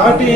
కాబట్టి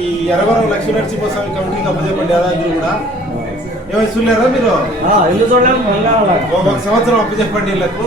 ఈ ఎరవరం లక్ష్మీ నరసింహస్వామి కమిటీకి అప్పచెప్పండి యాదాద్రి కూడా. ఏమైనా చూడలేరా మీరు? ఒక సంవత్సరం అప్పచెప్పండి వీళ్ళకు,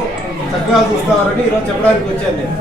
చక్కగా చూస్తారని ఈరోజు చెప్పడానికి వచ్చాను నేను.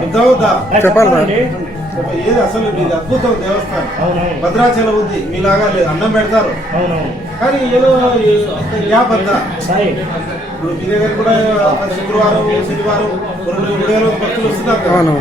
చెప్తావుద్దా? చెప్పాలి. ఏది అసలు ఇది అద్భుతం దేవస్థానం. భద్రాచలం ఉంది, మీలాగా లేదు, అన్నం పెడతారు కానీ ఏదో గ్యాప్ అంతా. ఇప్పుడు మీ దగ్గర కూడా శుక్రవారం శనివారం 2,000 భక్తులు వస్తున్నారు.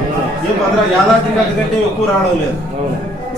ఏం యాదాద్రి కంటే ఎక్కువ రావడం లేదు.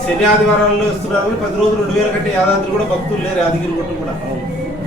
శని ఆదివారాల్లో వస్తున్నారు, 10 రోజులు 2,000 కంటే యాదాద్రి కూడా భక్తులు లేరు. యాదగిరి గుట్టు కూడా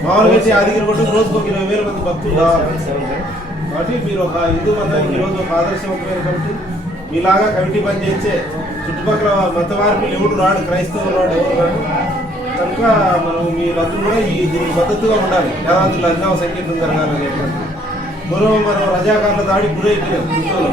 మామూలుగా అయితే యాదగిరి గుట్టు రోజుకు 20,000 మంది భక్తులు కావాలి. కాబట్టి మీరు ఒక హిందూ మతానికి ఈరోజు ఒక ఆదర్శవంతమైన కమిటీ, మీలాగా కమిటీ పని చేసే చుట్టుపక్కల మత మార్పులు ఎవడు రాడు, క్రైస్తవులు రాడు, ఎవరు రాడు. కనుక మనం మీరందరూ కూడా దీనికి మద్దతుగా ఉండాలి. యాదాద్రిలో అభినవ సంకీర్తన జరగాలని. పూర్వం మనం రజాకారుల దాడి గురైపోయాం గుంటూరులో.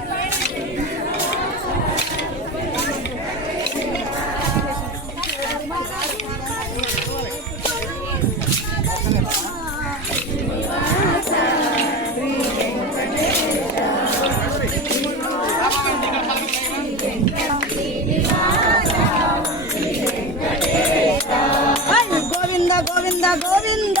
గోవింద గోవింద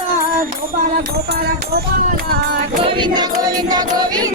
గోపాల గోపాల గోపాల గోవింద గోవింద గోవింద.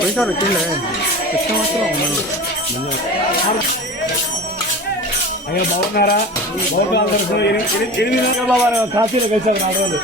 పోయిసారు అయ్యో బాగున్నారా? బాగున్నారు. 8 బాబా కాశీలో కలిసారు 4 రోజులు.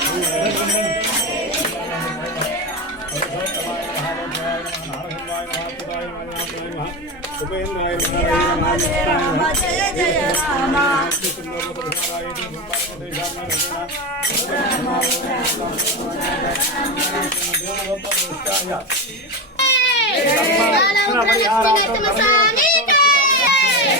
జయ జయ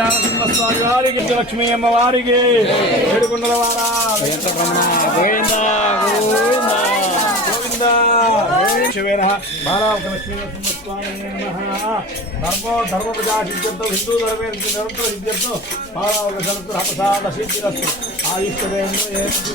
రామ స్వామి వారికి, లక్ష్మీ అమ్మవారికి, ఏడుకొండల వారా గోవింద గోవింద గోవింద. లక్ష్మీ నరసింహస్వామి ధర్మ ప్రజా సిద్ధ్యర్థం హిందూ ధర్మే నిరంతర సిద్ధ్యర్థం బాలావక సరస్సు ప్రసాద సిద్ధిరస్తు ఆయుష్వేంద్ర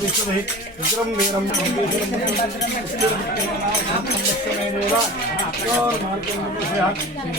విష్ణు విగ్రహం వీరం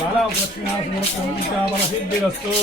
బాలావక లక్ష్మీ నరసింహ సిద్ధిరస్తు.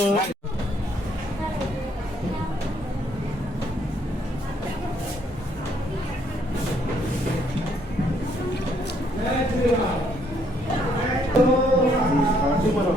కాబట్టి మనం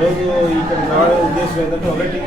ఈరోజు ఇక్కడ రావడం ఉద్దేశం ఏంటంటే, ఒకటి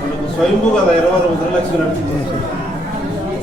మనకు స్వయంభూ కదా 20 రుద్రలక్ష్మి నడిచింది.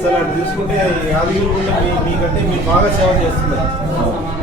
అసలు అటు తీసుకుంటే యాదగిరి గుట్ట మీకంటే మీరు బాగా సేవ చేస్తున్నారు.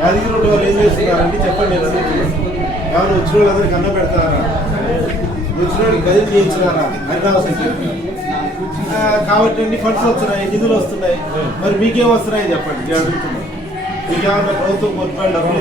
యాదగిరి గుట్ట వాళ్ళు ఏం చేస్తున్నారంటే చెప్పండి, నేను అడుగుతున్నాను. ఎవరు వచ్చిన వాళ్ళందరికీ అన్నం పెడతారా? వచ్చిన వాళ్ళకి గది చేయించినారా? హరినామ సంకీర్తన కాబట్టి అన్ని ఫండ్స్ వస్తున్నాయి, నిధులు వస్తున్నాయి. మరి మీకేం వస్తున్నాయి చెప్పండి, నేను అడుగుతున్నాను. మీకేమన్నా ప్రభుత్వం కొట్టుకోవాలి డబ్బులు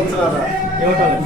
వస్తున్నారా?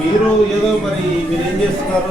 మీరు ఏదో మరి మీరు ఏం చేస్తున్నారు?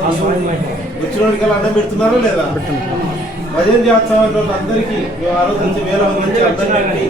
వచ్చిన వాడికి అన్నం పెడుతున్నారా లేదా? భజన చేస్తామని వాళ్ళు అందరికీ మేము ఆ రోజు వచ్చి వేల మంది వచ్చి అన్నం పెట్టి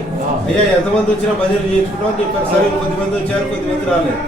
అయ్యా ఎంతమంది వచ్చినా భజనలు చేసుకుంటాం అని చెప్పారు. సరే కొద్దిమంది వచ్చారు, కొద్దిమంది రాలేదు.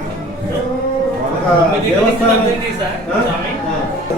దేవస్థానం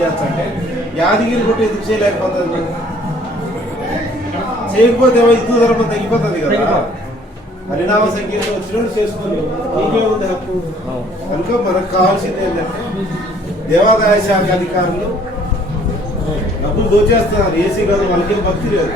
చేస్తాంటే యాదగిరి గుట్ట ఎందుకు చేయలేకపోతుంది? చేయకపోతే హిందూ ధర్మం తగ్గిపోతుంది కదా. హరినామ సంకీర్తన వచ్చినట్టు చేసుకుని నీకేముంది హక్కు? కనుక మనకు కావాల్సింది ఏంటంటే దేవాదాయ శాఖ అధికారులు డబ్బులు దోచేస్తున్నారు. ఏసీ కాదు, వాళ్ళకేం భక్తి లేదు.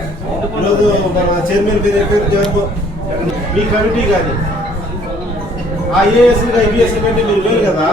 ఈరోజు మన చైర్మన్ పేరు మీ కమిటీ కానీ ఐఏఎస్ ఐపీఎస్ కంటే మీరు లేరు కదా.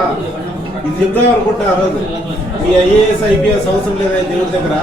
ఇది చెప్దాం అనుకుంటా ఆ రోజు మీ ఐఏఎస్ ఐపీఎస్ అవసరం లేదా దేవుడి దగ్గర?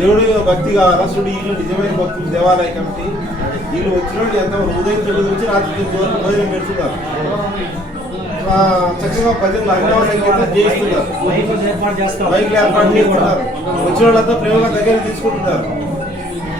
దేవుడి భక్తి కావాలా? చూడు వీళ్ళు నిజమైన భక్తులు దేవాలయ కమిటీ వీళ్ళు వచ్చిన వాళ్ళు ఎంత ఉదయం 9 నుంచి రాత్రి 9 వరకు భోజనం పెడుతున్నారు. చక్కగా భజనలు హరినామ సంకీర్తన చేయిస్తున్నారు, బైక్లు ఏర్పాటు చేస్తున్నారు. వచ్చిన వాళ్ళంతా ప్రేమగా దగ్గర తీసుకుంటున్నారు.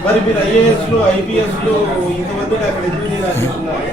మరి మీరు ఐఏఎస్లు ఐపీఎస్లు ఇంతమంది అక్కడ ఎందుకు చేస్తున్నారు?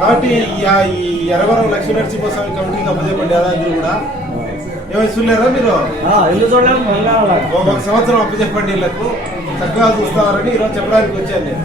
కాబట్టి ఈ ఎరవరం లక్ష్మీ నరసింహస్వామి కమిటీకి అప్పచెప్పండి. యాదాద్రి కూడా ఏమైనా చూడలేరా మీరు? ఒక సంవత్సరం అప్పచెప్పండి. వీళ్ళకు చక్కగా చూస్తారని ఈరోజు చెప్పడానికి వచ్చాను నేను.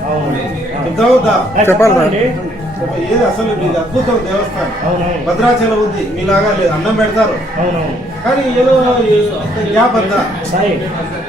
చెప్తావుద్దా? చెప్పాలి. ఏది అసలు ఇది అద్భుతం దేవస్థానం. భద్రాచలం ఉంది, మీలాగా లేదు, అన్నం పెడతారు. కానీ ఏదో గ్యాప్ అంతా.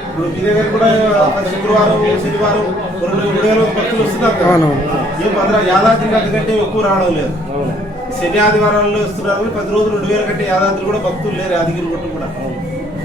ఇప్పుడు మీ దగ్గర కూడా శుక్రవారం శనివారం 2,000 భక్తులు వస్తున్నారు కదా. ఏం యాదాద్రి కంటే ఎక్కువ రావడం లేదు. శని ఆదివారాల్లో వస్తున్నారు. 10 రోజులు 2,000 కంటే యాదాద్రి కూడా భక్తులు లేరు. యాదగిరి గుట్ట కూడా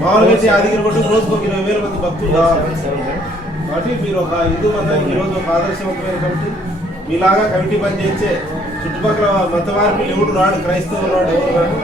మామూలుగా అయితే యాదగిరి గుట్ట రోజుకు 20,000 మంది భక్తులు కావాలి. కాబట్టి మీరు ఒక హిందూ మతానికి ఈరోజు ఒక ఆదర్శవంతమైన కమిటీ. మీలాగా కమిటీ పనిచేసే చుట్టుపక్కల మత మార్పులు ఎవడు రాడు, క్రైస్తవులు రాడు, ఎవరు రాడు.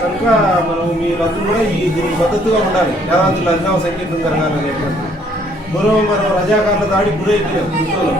కనుక మనం మీరందరూ కూడా దీనికి మద్దతుగా ఉండాలి. యాదాద్రిలో హరినామ సంకీర్తన జరగాలని చెప్పండి. పూర్వం మనం రజాకారుల దాడి గురైపోయాం హిందువులు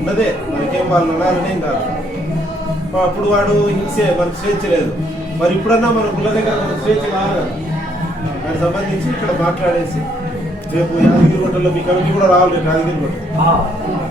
ఉన్నదే, మనకేం వాళ్ళు నడాలనేం కాదు. అప్పుడు వాడు హింసే, మనకు స్వేచ్ఛ లేదు. మరి ఇప్పుడన్నా మన గుళ్ళ దగ్గర మనకు స్వేచ్ఛ కావాలి. దానికి సంబంధించి ఇక్కడ మాట్లాడేసి రేపు యాదగిరి గుట్టలో మీ కమిటీ కూడా రావాలి. రేపు యాదగిరి గుట్ట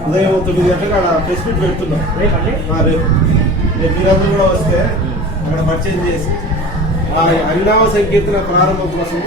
ఉదయం 9 గంటలకు అక్కడ ప్రెస్ మీట్ పెడుతున్నాం. రేపు మీరందరూ కూడా వస్తే అక్కడ పర్చేజ్ చేసి ఆ హరినామ సంకీర్తన ప్రారంభం కోసం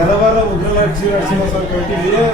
ఎర్రవరం ఉగ్రలక్ష్మీ నరసింహస్వామి కమిటీ మీరే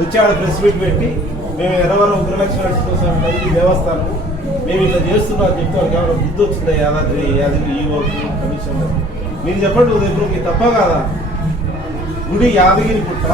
వచ్చి ఆడ ప్రెస్ మీట్ పెట్టి మేము ఎర్రవరం ఉగ్రలక్ష్మీ నరసింహస్వామి కమిటీ దేవస్థానం మేము ఇట్లా చేస్తున్నాం చెప్తారు. కాబట్టి బుద్ధి వచ్చిందా యాదగిరి ఈవో కమిషనర్? మీరు చెప్పండి ఉదయం మీకు తప్ప కాదా? గుడి యాదగిరి గుట్ట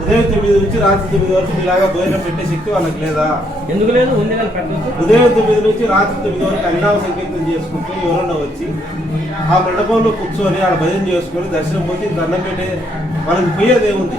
ఉదయం 9 నుంచి రాత్రి 9 వరకు మీలాగా భోజనం పెట్టే శక్తి వాళ్ళకి లేదా? ఎందుకు లేదు? ఉదయం 9 నుంచి రాత్రి 9 వరకు హరినామ సంకీర్తన చేసుకుంటే ఎవరన్నా వచ్చి ఆ మండపంలో కూర్చొని ఆడ భజన చేసుకొని దర్శనం పోతే దండం పెట్టే వాళ్ళకి పోయేదేముంది?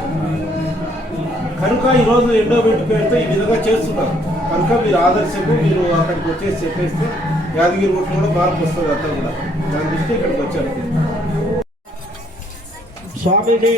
కనుక ఈరోజు ఎండోమెంట్ పేరుతో ఈ విధంగా చేస్తున్నారు. కనుక మీరు ఆదర్శకు మీరు అక్కడికి వచ్చేసి చెప్పేస్తే యాదగిరి గుట్ట కూడా మార్పు వస్తుంది. అంతా కూడా దాని దృష్టి ఇక్కడికి వచ్చారు. స్వామీజీ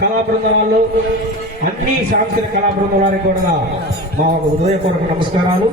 కళా బృందం వాళ్ళు, అన్ని సాంస్కృతిక కళా బృందం వారికి కూడా మా హృదయపూర్వక నమస్కారాలు.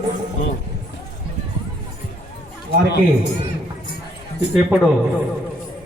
వారికి ఇప్పుడు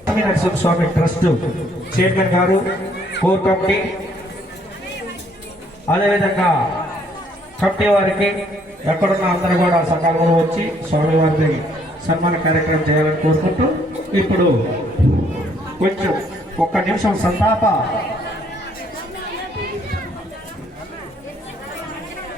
లక్ష్మీ నరసింహస్వామి ట్రస్ట్ చైర్మన్ గారు, కోర్ కమిటీ, అదేవిధంగా కమిటీ వారికి ఎక్కడున్న అందరూ కూడా సకాలంలో వచ్చి స్వామివారికి సన్మాన కార్యక్రమం చేయాలని కోరుకుంటూ ఇప్పుడు కొంచెం 1 నిమిషం సంతాప.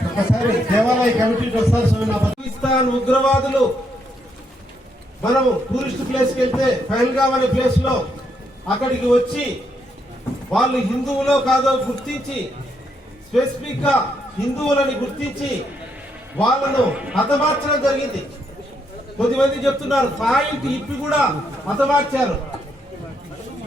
ఒకసారి దేవాలయ కమిటీకి వస్తారు. పాకిస్తాన్ ఉగ్రవాదులు మనం టూరిస్ట్ ప్లేస్కి వెళ్తే పహల్గామ్ అనే ప్లేస్ లో అక్కడికి వచ్చి వాళ్ళు హిందువులో కాదో గుర్తించి స్పెసిఫిక్ గా హిందువులని గుర్తించి వాళ్ళను హతమార్చడం జరిగింది. కొద్దిమంది చెప్తున్నారు పాయింట్ ఇప్పి కూడా హతమార్చారు.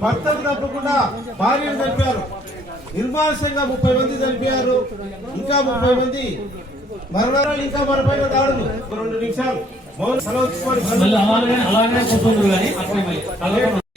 భర్తకు తప్పకుండా భార్యను చంపారు. నిర్మానుషంగా 30 మంది చనిపోయారు. ఇంకా 30 మంది మరణాలు, ఇంకా మరపైన దాడులు. 2 నిమిషాలు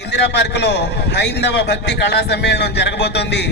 ఇందిరా పార్క్ లో హైందవ భక్తి కళా సమ్మేళనం జరగబోతోంది.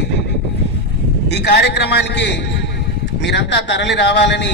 ఈ కార్యక్రమానికి మీరంతా తరలి రావాలని,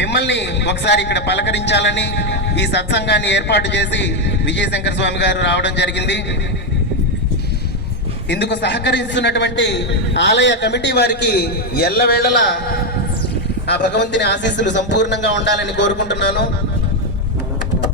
మిమ్మల్ని ఒకసారి ఇక్కడ పలకరించాలని ఈ సత్సంగాన్ని ఏర్పాటు చేసి విజయశంకర స్వామి గారు రావడం జరిగింది. ఇందుకు సహకరిస్తున్నటువంటి ఆలయ కమిటీ వారికి ఎల్లవేళలా ఆ భగవంతుని ఆశీస్సులు సంపూర్ణంగా ఉండాలని కోరుకుంటున్నాను.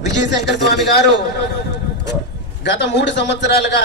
విజయశంకర స్వామి గారు గత 3 సంవత్సరాలుగా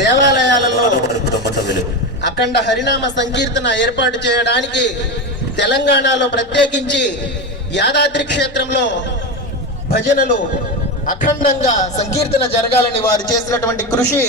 దేవాలయాలలో అఖండ హరినామ సంకీర్తన ఏర్పాటు చేయడానికి తెలంగాణలో ప్రత్యేకించి యాదాద్రి క్షేత్రంలో భజనలు అఖండంగా సంకీర్తన జరగాలని వారు చేసినటువంటి కృషి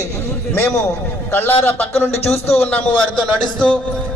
మేము కళ్ళారా పక్క నుండి చూస్తూ ఉన్నాము, వారితో నడుస్తూ.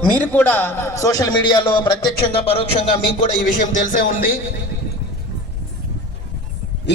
మీరు కూడా సోషల్ మీడియాలో ప్రత్యక్షంగా పరోక్షంగా మీకు కూడా ఈ విషయం తెలిసే ఉంది.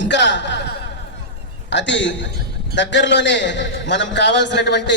ఇంకా అతి దగ్గరలోనే మనం కావాల్సినటువంటి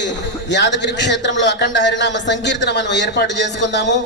యాదగిరి క్షేత్రంలో అఖండ హరినామ సంకీర్తన మనం ఏర్పాటు చేసుకుందాము.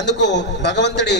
అందుకు భగవంతుడి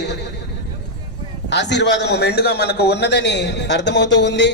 ఆశీర్వాదము మెండుగా మనకు ఉన్నదని అర్థమవుతూ ఉంది.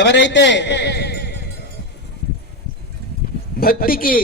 ఎవరైతే భక్తికి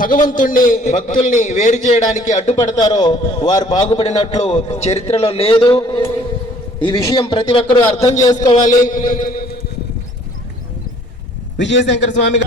భగవంతుణ్ణి భక్తుల్ని వేరు చేయడానికి అడ్డుపడతారో వారు బాగుపడినట్లు చరిత్రలో లేదు. ఈ విషయం ప్రతి ఒక్కరూ అర్థం చేసుకోవాలి. విజయశంకర స్వామి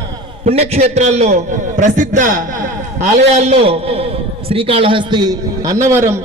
పుణ్యక్షేత్రాల్లో ప్రసిద్ధ ఆలయాల్లో శ్రీకాళహస్తి, అన్నవరం,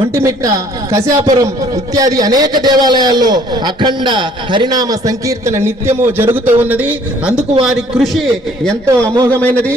ఒంటిమిట్ట, కశాపురం ఇత్యాది అనేక దేవాలయాల్లో అఖండ హరినామ సంకీర్తన నిత్యము జరుగుతూ ఉన్నది. అందుకు వారి కృషి ఎంతో అమోఘమైనది.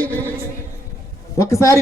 ఒకసారి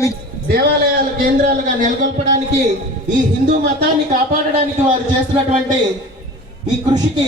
దేవాలయాల కేంద్రాలుగా నెలకొల్పడానికి, ఈ హిందూ మతాన్ని కాపాడడానికి వారు చేస్తున్నటువంటి ఈ కృషికి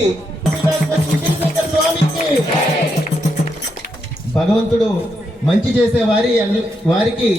భగవంతుడు మంచి చేసే వారికి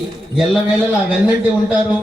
ఎల్లవేళలా వెన్నంటి ఉంటారు.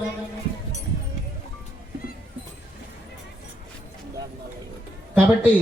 కాబట్టి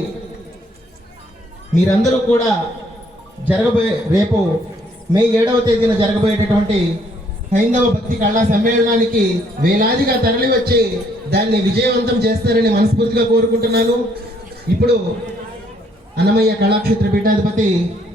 మీరందరూ కూడా రేపు మే 7వ తేదీన జరగబోయేటటువంటి హైందవ భక్తి కళా సమ్మేళనానికి వేలాదిగా తరలి వచ్చి దాన్ని విజయవంతం చేస్తారని మనస్ఫూర్తిగా కోరుకుంటున్నాను. ఇప్పుడు అన్నమయ్య కళాక్షేత్ర పీఠాధిపతి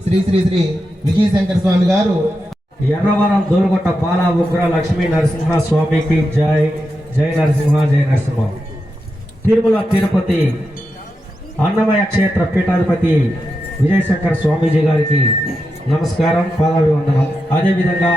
శ్రీ శ్రీ శ్రీ విజయశంకర స్వామి గారు ఎర్రవరం దూరగొట్ట బాల ఉగ్ర లక్ష్మీ నరసింహ స్వామికి జై. జై నరసింహ, జై నరసింహ. తిరుమల తిరుపతి అన్నమయ్య క్షేత్ర పీఠాధిపతి విజయశంకర స్వామీజీ గారికి నమస్కారం, పాదాభివందనం. అదేవిధంగా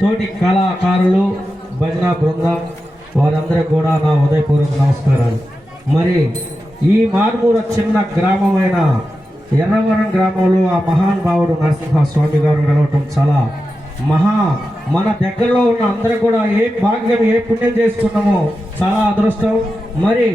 తోటి కళాకారులు, భజన బృందం వారందరికీ కూడా నా ఉదయపూర్వక నమస్కారాలు. మరి ఈ మారుమూల చిన్న గ్రామమైన ఎర్రవరం గ్రామంలో ఆ మహానుభావుడు నరసింహ స్వామి గారు కలవటం చాలా మన దగ్గరలో ఉన్న అందరూ కూడా ఏ భాగ్యం, ఏ పుణ్యం చేసుకున్నామో చాలా అదృష్టం. మరి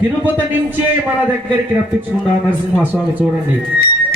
తిరుపతి నుంచే మన దగ్గరికి రప్పించుకున్న నరసింహస్వామి చూడండి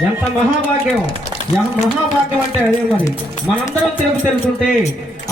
ఎంత మహాభాగ్యం. మహాభాగ్యం అంటే అదే. మరి మనందరం తిరుపతి వెళ్తుంటే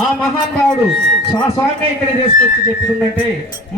ఆ మహానుభావుడు స్వామి ఇక్కడ చేసుకొచ్చి చెప్తుందంటే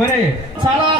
మరి చాలా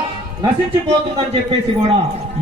నశించిపోతుందని చెప్పేసి కూడా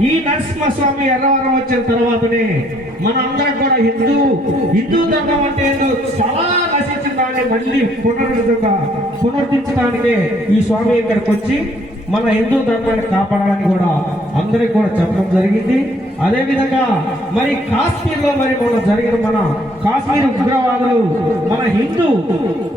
ఈ నరసింహస్వామి ఎర్రవరం వచ్చిన తర్వాతనే మన అందరం కూడా హిందూ ధర్మం అంటే చాలా నశించిన దాన్ని మళ్ళీ పునరుద్ధరించడానికే ఈ స్వామి ఇక్కడికి వచ్చి మన హిందూ ధర్మాన్ని కాపాడాలని కూడా అందరికి కూడా చెప్పడం జరిగింది. అదేవిధంగా మరి కాశ్మీర్లో మరి జరిగిన మన కాశ్మీర్ ఉగ్రవాదులు మన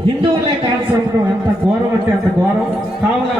హిందువులే కాల్చి చంపడం ఎంత ఘోరం అంటే అంత ఘోరం. కావున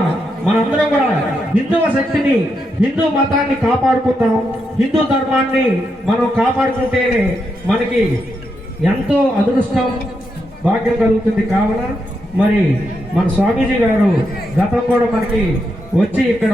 మనందరం కూడా హిందువ శక్తిని, హిందూ మతాన్ని కాపాడుకుందాం. హిందూ ధర్మాన్ని మనం కాపాడుకుంటేనే మనకి ఎంతో అదృష్టం, భాగ్యం కలుగుతుంది. కావున మరి మన స్వామీజీ గారు గతం కూడా మనకి వచ్చి ఇక్కడ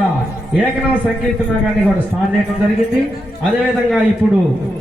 ఏకనామ సంకీర్తన గారిని కూడా స్టార్ట్ చేయడం జరిగింది. అదేవిధంగా ఇప్పుడు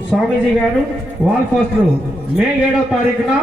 స్వామీజీ గారు వాల్ పోస్టర్ మే 7వ తారీఖున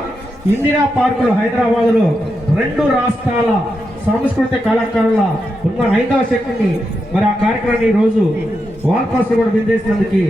ఇందిరా పార్కులో హైదరాబాద్ లో 2 రాష్ట్రాల సాంస్కృతిక కళాకారుల ఉన్న హైందవ శక్తిని మరి ఆ కార్యక్రమాన్ని ఈ రోజు వాల్ పోస్టర్ కూడా బిందేసినందుకు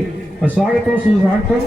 స్వాగతం, సుస్వాగతం.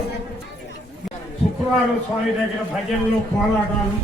శుక్రవారం స్వామి దగ్గర భజనలు, కోలాటాలు.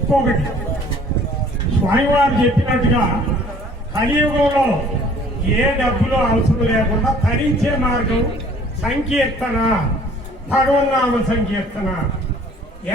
ఇంకొకటి స్వామివారు చెప్పినట్టుగా కలియుగంలో ఏ డబ్బులు అవసరం లేకుండా తరించే మార్గం సంకీర్తన, భగవన్నామ సంకీర్తన.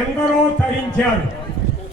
ఎందరో తరించారు.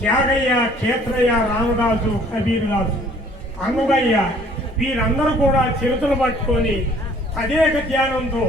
త్యాగయ్య, క్షేత్రయ్య, రామదాసు, కబీర్దాసు, అన్నమయ్య వీరందరూ కూడా చిరుతలు పట్టుకొని తదేక ధ్యానంతో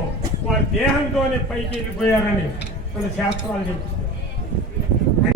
వారి దేహంతోనే పైకి వెళ్ళిపోయారని మన శాస్త్రాలు చెప్తారు.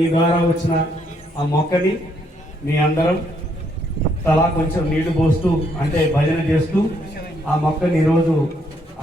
ఈ ద్వారా వచ్చిన ఆ మొక్కని మీ అందరం తలా కొంచెం నీళ్లు పోస్తూ అంటే భజన చేస్తూ ఆ మొక్కని ఈరోజు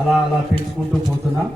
అలా అలా పెంచుకుంటూ పోతున్నాం.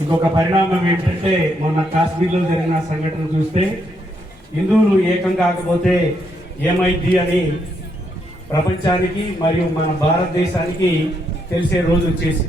ఇంకొక పరిణామం ఏంటంటే మొన్న కాశ్మీర్లో జరిగిన సంఘటన చూస్తే హిందువులు ఏకం కాకపోతే ఏమైంది అని ప్రపంచానికి మరియు మన భారతదేశానికి తెలిసే రోజు వచ్చేసి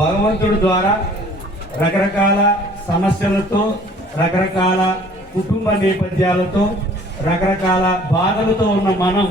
భగవంతుడి ద్వారా రకరకాల సమస్యలతో రకరకాల కుటుంబ నేపథ్యాలతో రకరకాల బాధలతో ఉన్న మనం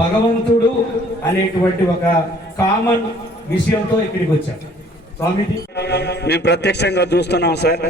భగవంతుడు అనేటువంటి ఒక కామన్ విషయంతో ఇక్కడికి వచ్చాం. స్వామీజీ మేము ప్రత్యక్షంగా చూస్తున్నాం సార్.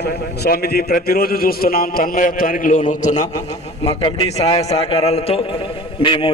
స్వామీజీ ప్రతిరోజు చూస్తున్నాం, తన్మయత్వానికి లోనవుతున్నాం. మా కమిటీ సహాయ సహకారాలతో మేము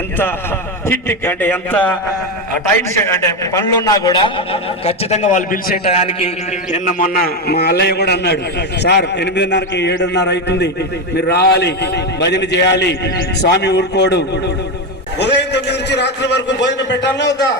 ఎంత హిట్ అంటే ఎంత టైట్ అంటే పనులున్నా కూడా ఖచ్చితంగా వాళ్ళు పిలిచే టయానికి నిన్న మొన్న మా అల్లయ్య కూడా అన్నాడు, సార్ 8:30కి 7:30 అవుతుంది, మీరు రావాలి, భజన చేయాలి, స్వామి ఊరుకోడు. ఉదయం 9 నుంచి రాత్రి వరకు భోజనం పెట్టాలన్నా వద్దా?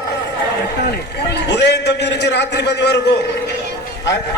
ఉదయం 9 నుంచి రాత్రి 10 వరకు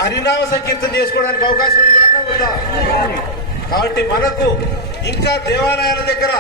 హరినామ సంకీర్తన చేసుకోవడానికి అవకాశం ఉందా వద్దా? కాబట్టి మనకు ఇంకా దేవాలయాల దగ్గర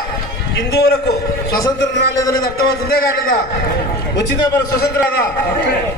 హిందువులకు స్వతంత్రం రాలేదనేది అర్థమవుతుందే కాలేదా? వచ్చిందా మనకు స్వతంత్రదా?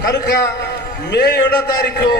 కనుక మే 7వ తారీఖు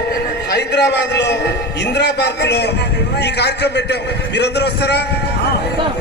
హైదరాబాద్ లో ఇందిరా పార్క్ లో ఈ కార్యక్రమం పెట్టాం. మీరందరూ వస్తారా?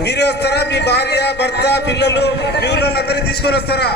మీరే వస్తారా? మీ భార్య, భర్త, పిల్లలు, మీ ఊళ్ళందరినీ తీసుకొని వస్తారా?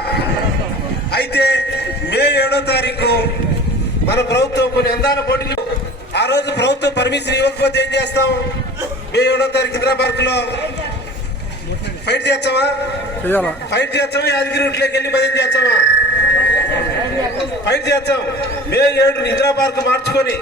అయితే మే 7వ తారీఖు మన ప్రభుత్వం కొన్ని అందాల పోటీలు, ఆ రోజు ప్రభుత్వం పర్మిషన్ ఇవ్వకపోతే ఏం చేస్తాం? మే 7వ తారీఖు ఇందిరా పార్క్ లో ఫైట్ చేస్తావా? ఫైట్ చేస్తావా? యాదగిరి రూట్లోకి వెళ్ళి భజన చేస్తావా? ఫైట్ చేస్తాం. మే 7 ఇందిరా పార్క్ మార్చుకొని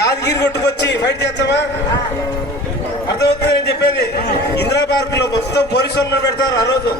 యాదగిరి కొట్టుకొచ్చి ఫైట్ చేస్తావా? అర్థమవుతుంది నేను చెప్పేది. ఇందిరా పార్క్ లో మొత్తం పోలీసు వాళ్ళు పెడతారు. ఆ రోజు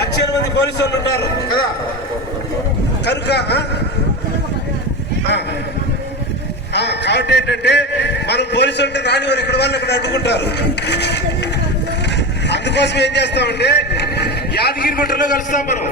లక్షల మంది పోలీసు వాళ్ళు ఉంటారు కదా. కనుక కాబట్టి ఏంటంటే మనం పోలీసు అంటే రాని వారు ఎక్కడ వాళ్ళు అక్కడ అడ్డుకుంటారు. అందుకోసం ఏం చేస్తామంటే యాదగిరి గుట్టలో కలుస్తాం మనం.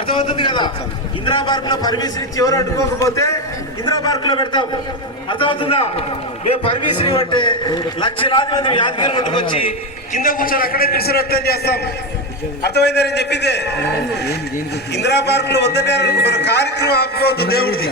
అర్థమవుతుంది కదా. ఇందిరా పార్క్ లో పర్మిషన్ ఇచ్చి ఎవరు అడ్డుకోకపోతే ఇందిరా పార్క్ లో పెడతాం. అర్థమవుతుందా? మేము పర్మిషన్ ఇవ్వంటే లక్షలాది మంది యాదగిరి గుట్టకు వచ్చి కింద కూర్చొని అక్కడే నిరసన చేస్తాం. అర్థమైందని చెప్పిందే. ఇందిరా పార్క్ లో వద్దనే మన కార్యక్రమం ఆపుకోవద్దు దేవుడిది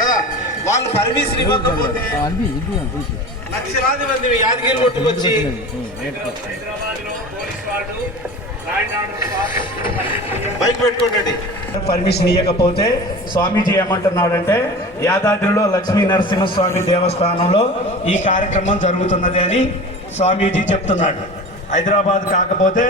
కదా. వాళ్ళు పర్మిషన్ ఇవ్వకపోతే లక్షలాది మంది యాదగిరి కొట్టుకొచ్చి బైక్ పెట్టుకోండి. పర్మిషన్ ఇవ్వకపోతే స్వామీజీ ఏమంటున్నాడంటే యాదాద్రిలో లక్ష్మీ నరసింహస్వామి దేవస్థానంలో ఈ కార్యక్రమం జరుగుతున్నది అని స్వామీజీ చెప్తున్నాడు. హైదరాబాద్ కాకపోతే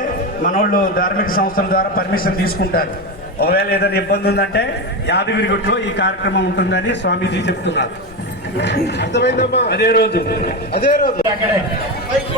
మనోళ్ళు ధార్మిక సంస్థల ద్వారా పర్మిషన్ తీసుకుంటారు. ఒకవేళ ఏదైనా ఇబ్బంది ఉందంటే యాదగిరిగుట్టలో ఈ కార్యక్రమం ఉంటుందని స్వామీజీ చెప్తున్నారు. అర్థమైందమ్మా? అదే రోజు అక్కడే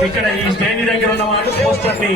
ఇక్కడ ఈ స్టేజ్ దగ్గర ఉన్న వాళ్ళు పోస్టర్ ని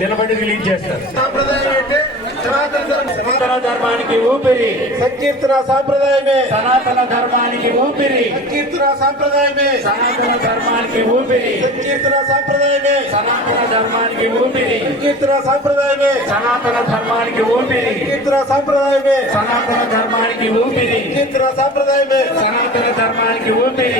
నిలబడి రిలీజ్ చేస్తారు. సాంప్రదాయం అంటే సనాతన ధర్మానికి ఊపిరి, సంకీర్తన సాంప్రదాయమే. సనాతన ధర్మానికి ఊపిరి, సంకీర్తన సాంప్రదాయమే. సనాతన ధర్మానికి ఊపిరి, సంకీర్తన సాంప్రదాయమే. సనాతన ధర్మానికి ఊపిరి, సంకీర్తన సాంప్రదాయమే. సనాతన ధర్మానికి ఊపిరి, సంకీర్తన సాంప్రదాయమే. సనాతన ధర్మానికి ఊపిరి, సంకీర్తన సాంప్రదాయమే. సనాతన ధర్మానికి ఊపిరి,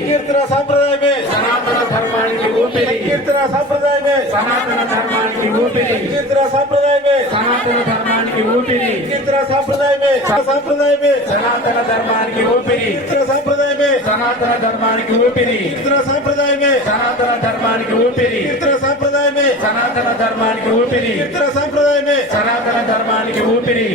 సంకీర్తన సాంప్రదాయమే. సనాతన ధర్మానికి ఊపిరి, సంకీర్తన సాంప్రదాయమే. సనాతన ధర్మానికి ఊపిరి, సంకీర్తన సాంప్రదాయమే. సనాతన ధర్మానికి ఊపిరి, సంకీర్తన సాంప్రదాయమే. సాంప్రదాయమే. సనాతన ధర్మానికి ఊపిరి, సంకీర్తన సాంప్రదాయమే. సనాతన ధర్మానికి ఊపిరి, సంకీర్తన సాంప్రదాయమే. సనాతన ధర్మానికి ఊపిరి, సంకీర్తన సాంప్రదాయమే. సనాతన ధర్మానికి ఊపిరి, సంకీర్తన సాంప్రదాయమే. సనాతన ధర్మానికి ఊపిరి.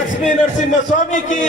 లక్ష్మీ నరసింహ స్వామికి,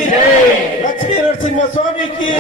లక్ష్మీ నరసింహ స్వామికి,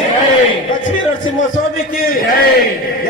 లక్ష్మీ నరసింహ స్వామికి,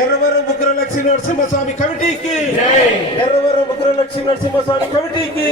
ఎర్రవరం ముగ్గురు లక్ష్మీ నరసింహ స్వామి కమిటీకి, ఎర్రవరం ముగ్గురు లక్ష్మీ నరసింహ స్వామి కమిటీకి,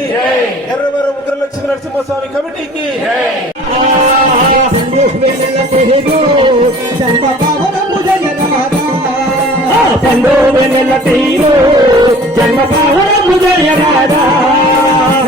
ఎర్రవరం ముగ్గురు లక్ష్మీ నరసింహ స్వామి కమిటీకి.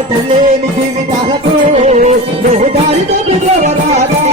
తల్లేని జీవితాలకు బహుదారితో బుజవరాదా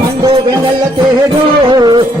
పండు వెనల్ల తేడు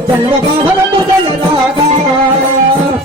జన్మ పాహల బుజవరాదా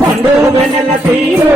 పండు వెనల్ల తీరు